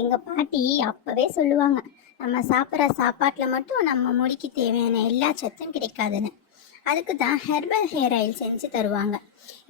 எங்கள் பாட்டி அப்போவே சொல்லுவாங்க, நம்ம சாப்பிட்ற சாப்பாட்டில் மட்டும் நம்ம முடிக்கு தேவையான எல்லா சத்தும் கிடைக்காதுன்னு. அதுக்கு தான் ஹெர்பல் ஹேர் ஆயில் செஞ்சு தருவாங்க.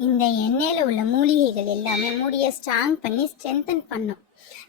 இந்த எண்ணெயில் உள்ள மூலிகைகள் எல்லாமே முடியை ஸ்ட்ராங் பண்ணி ஸ்ட்ரென்தன் பண்ணும்.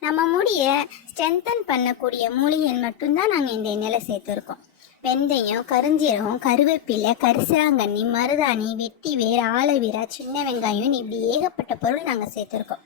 நம்ம முடியை ஸ்ட்ரென்தன் பண்ணக்கூடிய மூலிகைகள் மட்டும்தான் நாங்கள் இந்த எண்ணெயில் சேர்த்துருக்கோம். வெந்தயம், கருஞ்சீரகம், கருவேப்பிலை, கரிசலாங்கண்ணி, மருதாணி, வெட்டி வேர், ஆலோவேரா, சின்ன வெங்காயம், இப்படி ஏகப்பட்ட பொருள் நாங்கள் சேர்த்துருக்கோம்.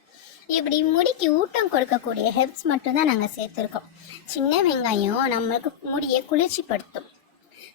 இப்படி முடிக்கு ஊட்டம் கொடுக்கக்கூடிய ஹெர்ப்ஸ் மட்டும்தான் நாங்கள் சேர்த்துருக்கோம். சின்ன வெங்காயம் நம்மளுக்கு முடியை குளிர்ச்சிப்படுத்தும்.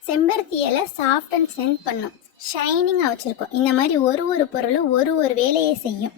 செம்பருத்தி இலை சாஃப்ட் அண்ட் ஸ்ட்ரென்த் பண்ணும், ஷைனிங்காக வச்சுருக்கோம். இந்த மாதிரி ஒரு பொருளும் ஒரு வேலையை செய்யும்.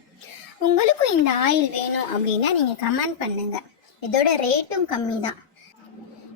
உங்களுக்கும் இந்த ஆயில் வேணும் அப்படின்னா நீங்கள் கமெண்ட் பண்ணுங்கள். இதோட ரேட்டும் கம்மி தான்.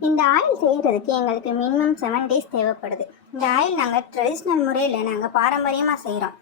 இந்த ஆயில் செய்கிறதுக்கு எங்களுக்கு மினிமம் 7 days தேவைப்படுது. இந்த ஆயில் நாங்கள் ட்ரெடிஷ்னல் முறையில் நாங்கள் பாரம்பரியமாக செய்கிறோம்.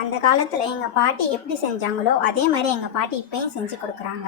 அந்த காலத்தில் எங்கள் பாட்டி எப்படி செஞ்சாங்களோ அதே மாதிரி எங்கள் பாட்டி இப்போயும் செஞ்சு கொடுக்குறாங்க.